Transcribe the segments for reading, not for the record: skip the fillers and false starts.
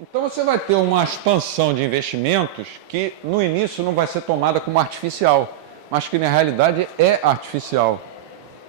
Então você vai ter uma expansão de investimentos que no início não vai ser tomada como artificial, mas que na realidade é artificial.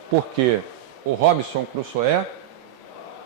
Porque o Robinson Crusoe,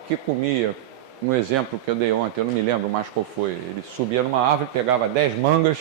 que comia, no exemplo que eu dei ontem, eu não me lembro mais qual foi, ele subia numa árvore, pegava 10 mangas,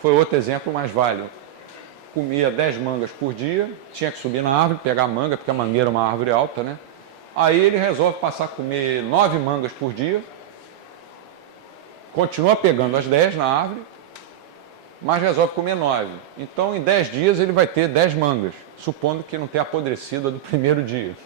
foi outro exemplo mais válido. Comia 10 mangas por dia, tinha que subir na árvore, pegar a manga, porque a mangueira é uma árvore alta, né? Aí ele resolve passar a comer 9 mangas por dia, continua pegando as 10 na árvore, mas resolve comer 9. Então, em 10 dias, ele vai ter 10 mangas, supondo que não tenha apodrecida do primeiro dia.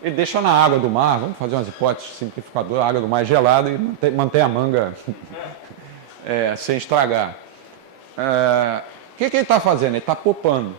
Ele deixa na água do mar, vamos fazer umas hipóteses simplificadoras, a água do mar é gelada e mantém a manga sem estragar. O que ele está fazendo? Ele está poupando.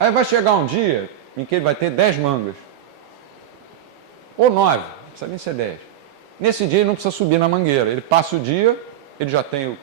Aí vai chegar um dia em que ele vai ter 10 mangas. Ou 9, não precisa nem ser 10. Nesse dia ele não precisa subir na mangueira. Ele passa o dia, ele já tem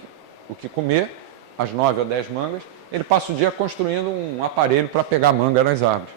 o que comer, as 9 ou 10 mangas, ele passa o dia construindo um aparelho para pegar manga nas árvores.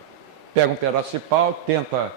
Pega um pedaço de pau, tenta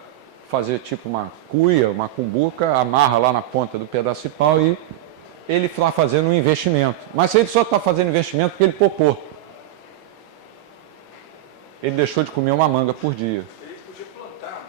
fazer tipo uma cuia, uma cumbuca, amarra lá na ponta do pedaço de pau e ele está fazendo um investimento. Mas ele só está fazendo investimento porque ele poupou. Ele deixou de comer uma manga por dia. Ele podia plantar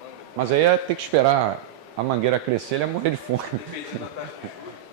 manga. Mas aí ia ter que esperar a mangueira crescer, ele ia morrer de fome.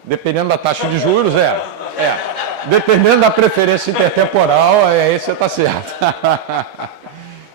Dependendo da taxa de juros. Dependendo da taxa de juros, Dependendo da preferência intertemporal, aí você está certo.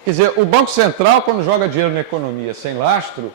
Quer dizer, o Banco Central, quando joga dinheiro na economia sem lastro,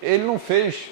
ele não fez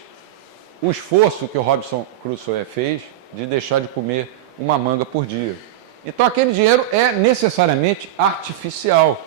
o esforço que o Robinson Crusoe fez de deixar de comer uma manga por dia. Então, aquele dinheiro é necessariamente artificial.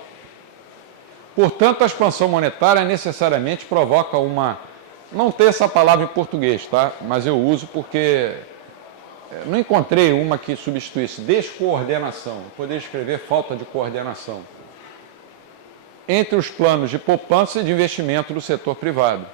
Portanto, a expansão monetária necessariamente provoca uma... Não tem essa palavra em português, tá? Mas eu uso porque não encontrei uma que substituísse descoordenação. Eu poderia escrever falta de coordenação entre os planos de poupança e de investimento do setor privado.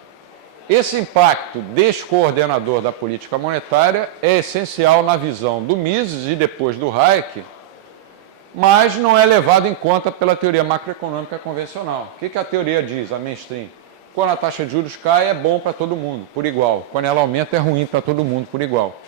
Esse impacto descoordenador da política monetária é essencial na visão do Mises e depois do Hayek, mas não é levado em conta pela teoria macroeconômica convencional. O que a teoria diz, a mainstream? Quando a taxa de juros cai, é bom para todo mundo, por igual. Quando ela aumenta, é ruim para todo mundo, por igual.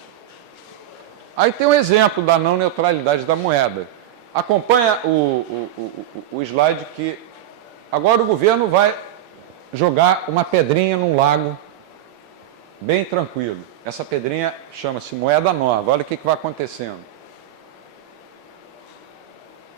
Aí tem um exemplo da não neutralidade da moeda. Acompanha o slide que agora o governo vai jogar uma pedrinha num lago bem tranquilo. Essa pedrinha chama-se moeda nova. Olha o que vai acontecendo.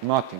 Notem.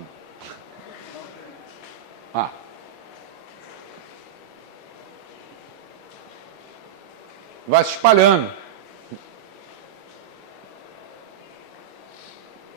Vai se espalhando.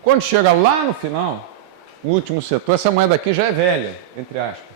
Quando chega lá no final, no último setor, essa moeda aqui já é velha, entre aspas.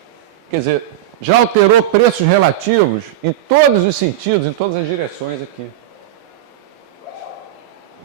Quer dizer, já alterou preços relativos em todos os sentidos, em todas as direções aqui.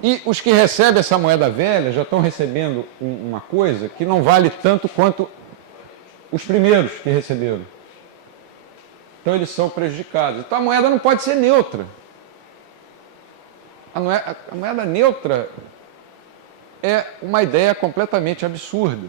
E os que recebem essa moeda velha já estão recebendo uma coisa que não vale tanto quanto os primeiros que receberam. Então eles são prejudicados. Então a moeda não pode ser neutra. A moeda neutra é uma ideia completamente absurda.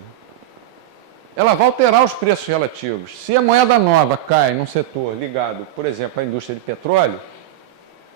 Ela vai alterar os preços relativos. Se a moeda nova cai num setor ligado, por exemplo, à indústria de petróleo,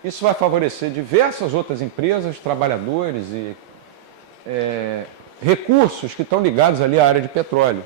isso vai favorecer diversas outras empresas, trabalhadores e recursos que estão ligados ali à área de petróleo.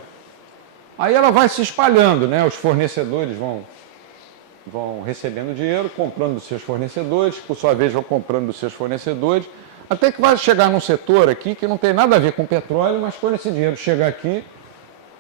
Aí ela vai se espalhando, né? Os fornecedores vão recebendo dinheiro, comprando dos seus fornecedores, por sua vez vão comprando dos seus fornecedores, até que vai chegar num setor aqui que não tem nada a ver com petróleo, mas quando esse dinheiro chegar aqui,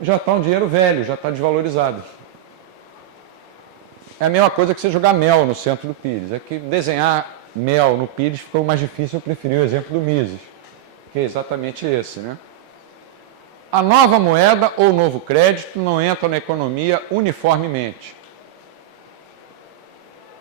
já está um dinheiro velho, já está desvalorizado. É a mesma coisa que você jogar mel no centro do Pires. É que desenhar mel no Pires ficou mais difícil, eu preferi o exemplo do Mises, que é exatamente esse, né? A nova moeda ou novo crédito não entra na economia uniformemente.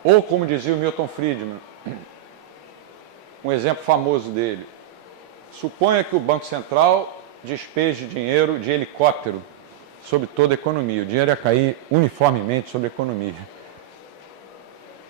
Ou, como dizia o Milton Friedman, um exemplo famoso dele, suponha que o Banco Central despeje dinheiro de helicóptero sobre toda a economia. O dinheiro ia cair uniformemente sobre a economia.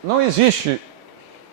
Não existe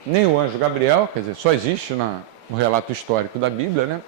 nem o anjo Gabriel, quer dizer, só existe no relato histórico da Bíblia, né?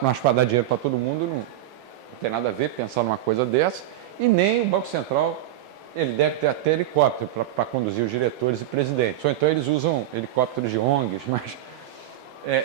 Mas para dar dinheiro para todo mundo não tem nada a ver pensar numa coisa dessa, e nem o Banco Central ele deve ter até helicóptero para conduzir os diretores e presidentes. Ou então eles usam helicópteros de ONGs, mas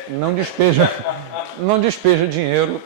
não despeja dinheiro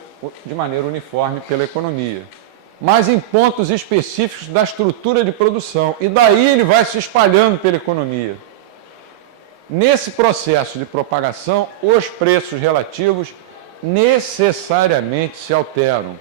de maneira uniforme pela economia, mas em pontos específicos da estrutura de produção. E daí ele vai se espalhando pela economia. Nesse processo de propagação, os preços relativos necessariamente se alteram.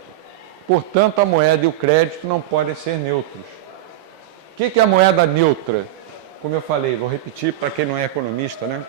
Portanto, a moeda e o crédito não podem ser neutros. O que é a moeda neutra? Como eu falei, vou repetir para quem não é economista, né?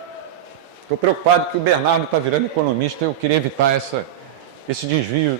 Estou preocupado que o Bernardo está virando economista e eu queria evitar esse desvio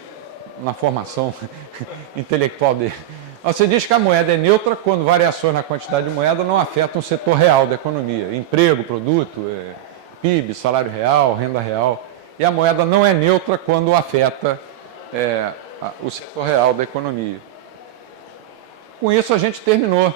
na formação intelectual dele. Você diz que a moeda é neutra quando variações na quantidade de moeda não afetam o setor real da economia. Emprego, produto, PIB, salário real, renda real. E a moeda não é neutra quando afeta o setor real da economia. Com isso, a gente terminou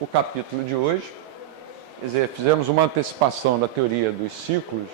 o capítulo de hoje. Quer dizer, fizemos uma antecipação da teoria dos ciclos,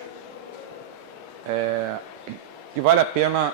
que vale a pena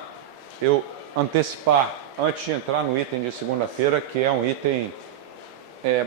eu antecipar antes de entrar no item de segunda-feira, que é um item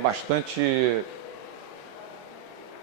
bastante...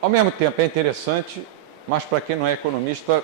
Ao mesmo tempo é interessante, mas para quem não é economista,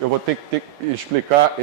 eu vou ter que explicar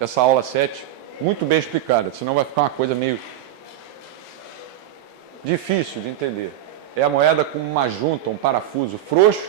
essa aula 7 muito bem explicada, senão vai ficar uma coisa meio difícil de entender. É a moeda com uma junta, um parafuso frouxo,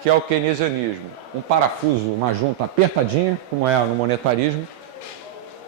que é o keynesianismo. Um parafuso, uma junta apertadinha, como é no monetarismo.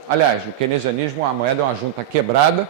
Aliás, no keynesianismo a moeda é uma junta quebrada,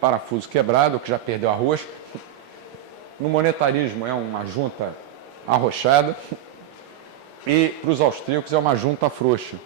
parafuso quebrado, que já perdeu a rosca. No monetarismo é uma junta arrochada. E para os austríacos é uma junta frouxa.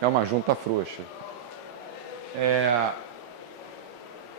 É uma junta frouxa.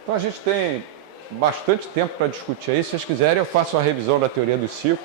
Então a gente tem bastante tempo para discutir aí. Se vocês quiserem, eu faço a revisão da teoria dos ciclos.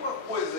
Uma coisa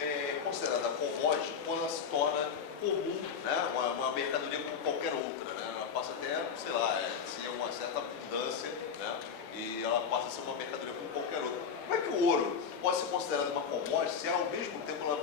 é considerada commodity quando ela se torna comum, né? Uma mercadoria como qualquer outra, né? Ela passa até, sei lá, ser uma certa abundância, né? E ela passa a ser uma mercadoria como qualquer outra. Como é que o ouro pode ser considerado uma commodity se ao mesmo tempo ela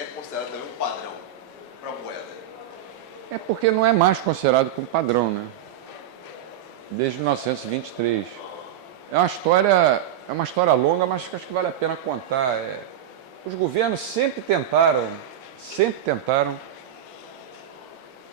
é considerada também um padrão para a moeda? É porque não é mais considerado como padrão, né? Desde 1923. É uma história longa, mas acho que vale a pena contar. Os governos sempre tentaram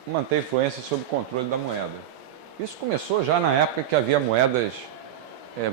manter influência sobre o controle da moeda. Isso começou já na época que havia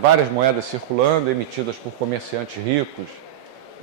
várias moedas circulando, emitidas por comerciantes ricos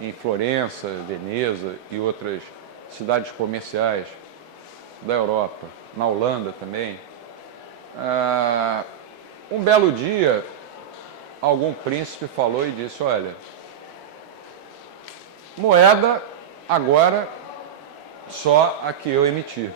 em Florença, Veneza e outras cidades comerciais da Europa, na Holanda também. Um belo dia, algum príncipe falou e disse, olha, moeda agora só a que eu emiti.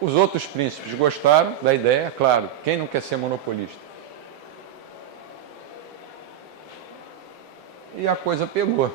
Os outros príncipes gostaram da ideia, claro, quem não quer ser monopolista? E a coisa pegou.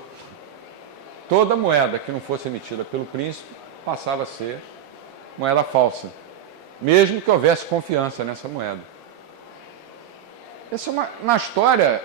Toda moeda que não fosse emitida pelo príncipe passava a ser moeda falsa, mesmo que houvesse confiança nessa moeda. Na história,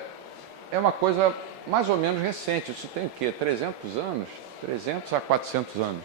é uma coisa mais ou menos recente. Isso tem o quê? 300 anos? 300 a 400 anos.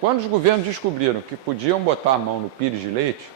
Quando os governos descobriram que podiam botar a mão no pires de leite,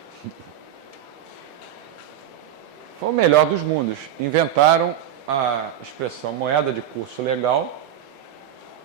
foi o melhor dos mundos. Inventaram a expressão moeda de curso legal,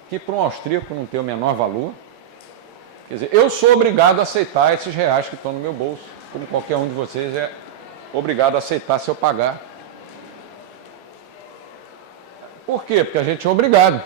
que para um austríaco não tem o menor valor. Quer dizer, eu sou obrigado a aceitar esses reais que estão no meu bolso, como qualquer um de vocês é obrigado a aceitar se eu pagar. Por quê? Porque a gente é obrigado.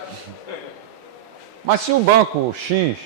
Mas se o banco X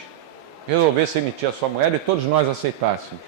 resolvesse emitir a sua moeda e todos nós aceitássemos,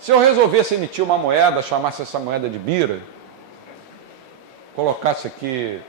se eu resolvesse emitir uma moeda, chamasse essa moeda de bira, colocasse aqui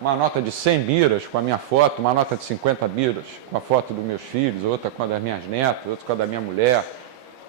uma nota de 100 biras com a minha foto, uma nota de 50 biras com a foto dos meus filhos, outra com a das minhas netas, outra com a da minha mulher,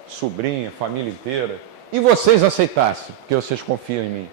sobrinha, família inteira, e vocês aceitassem, porque vocês confiam em mim.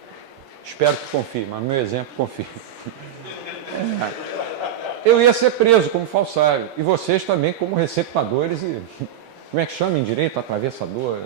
Espero que confiem, mas no meu exemplo confiem. Eu ia ser preso como falsário, e vocês também como receptadores e... Como é que chama em direito? Atravessador?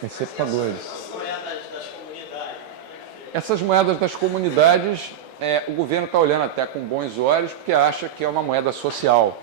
Receptadores. Essas moedas das comunidades o governo está olhando até com bons olhos porque acha que é uma moeda social.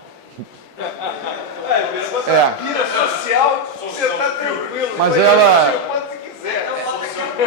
Pira social, você está tranquilo. Mas ela... Quanto você quiser.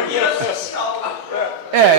Pira social.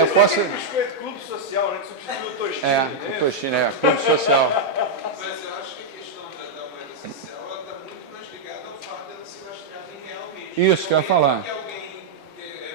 eu posso... Biscoito clube social, né? Que substitui o Toshin. O Toshin, clube social. Mas eu acho que a questão da moeda social está muito mais ligada ao fato dela ser lastreada em real mesmo. Isso que eu ia falar. Se alguém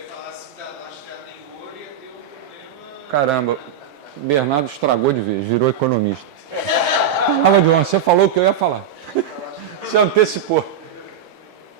falasse que está lastreada em ouro, ia ter um problema. Caramba, o Bernardo estragou de vez, virou economista. Fala, João, você falou o que eu ia falar. Você antecipou.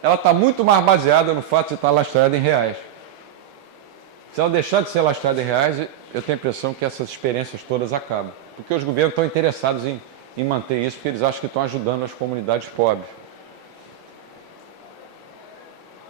Ela está muito mais baseada no fato de estar lastreada em reais. Se ela deixar de ser lastreada em reais, eu tenho a impressão que essas experiências todas acabam. Porque os governos estão interessados em manter isso, porque eles acham que estão ajudando as comunidades pobres.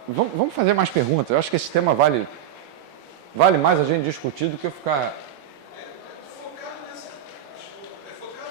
Vamos fazer mais perguntas. Eu acho que esse tema vale mais a gente discutir do que eu ficar... Focado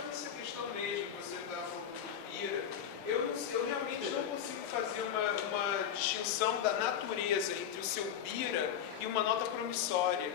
nessa questão mesmo, que você estava falando do Pira, eu realmente não consigo fazer uma distinção da natureza entre o seu Pira e uma nota promissória.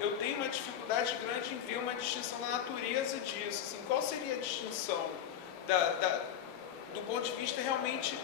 Eu tenho uma dificuldade grande em ver uma distinção da natureza disso. Assim, qual seria a distinção do ponto de vista realmente...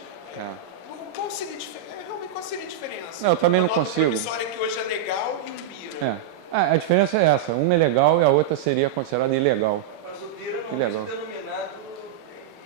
Qual seria a diferença? Não, eu também não consigo. Uma nota promissória que hoje é legal e um Pira. A diferença é essa. Uma é legal e a outra seria considerada ilegal. Mas o Pira não é denominado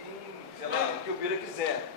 em, sei lá, o que o Pira quiser.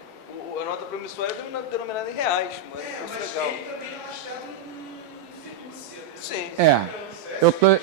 A nota promissória é denominada em reais. Mas legal. ele também é lastreado em fidúcia. Sim.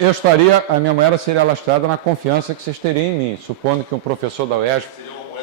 Eu estaria, a minha moeda seria lastrada na confiança que vocês teriam em mim, supondo que um professor da UERJ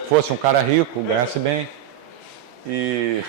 fosse um cara rico, ganhasse bem. E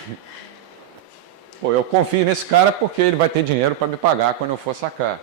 eu confio nesse cara porque ele vai ter dinheiro para me pagar quando eu for sacar.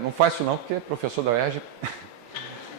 Não faz isso não, porque professor da UERJ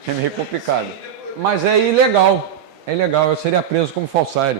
é meio complicado. Mas é ilegal. É ilegal, eu seria preso como falsário.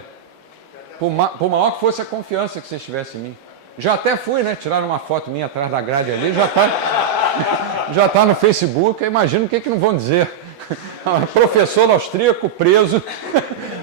Por maior que fosse a confiança que vocês tivessem em mim. Já até fui, né? Tiraram uma foto minha atrás da grade ali, já tá no Facebook, eu imagino o que não vão dizer. Professor austríaco preso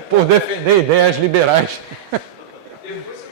por defender ideias liberais. Depois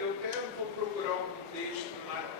eu até vou procurar um texto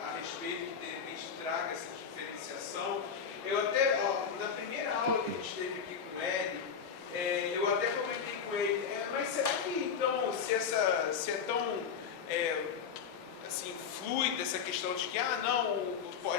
a respeito que de repente traga essa diferenciação. Eu até, na primeira aula que a gente teve aqui com o Hélio, eu até comentei com ele, mas será que então, se é tão assim, fluida essa questão de que, a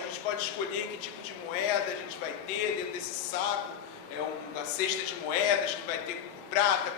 gente pode escolher que tipo de moeda a gente vai ter dentro desse saco, uma cesta de moedas que vai ter prata.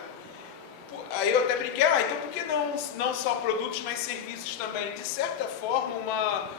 Aí eu até brinquei, então por que não só produtos, mas serviços também? De certa forma,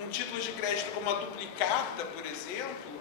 um título de crédito como a duplicata, por exemplo,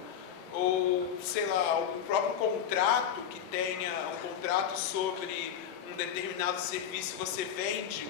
ou, sei lá, o próprio contrato que tenha um contrato sobre um determinado serviço, você vende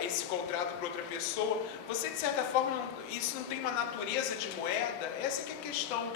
esse contrato para outra pessoa, você de certa forma, isso não tem uma natureza de moeda? Essa que é a questão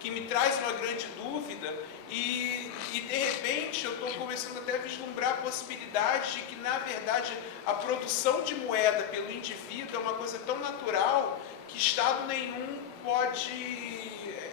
que me traz uma grande dúvida e de repente eu estou começando até a vislumbrar a possibilidade de que na verdade a produção de moeda pelo indivíduo é uma coisa tão natural que Estado nenhum pode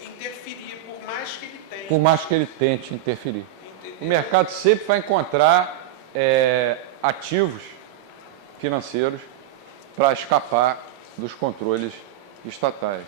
interferir, por mais que ele tenha. Por mais que ele tente interferir. Entendeu? O mercado sempre vai encontrar ativos financeiros para escapar dos controles estatais.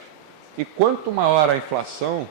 E quanto maior a inflação,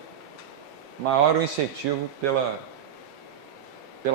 maior o incentivo pela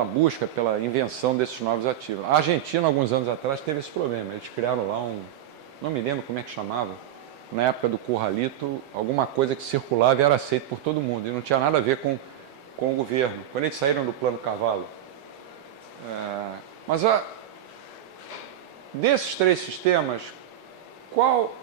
busca, pela invenção desses novos ativos. A Argentina, alguns anos atrás, teve esse problema. Eles criaram lá não me lembro como é que chamava, na época do Curralito, alguma coisa que circulava e era aceito por todo mundo. E não tinha nada a ver com o governo. Quando eles saíram do Plano Cavalo. Mas desses três sistemas, qual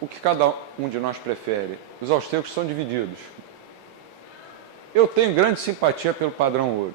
o que cada um de nós prefere? Os austríacos são divididos. Eu tenho grande simpatia pelo padrão ouro.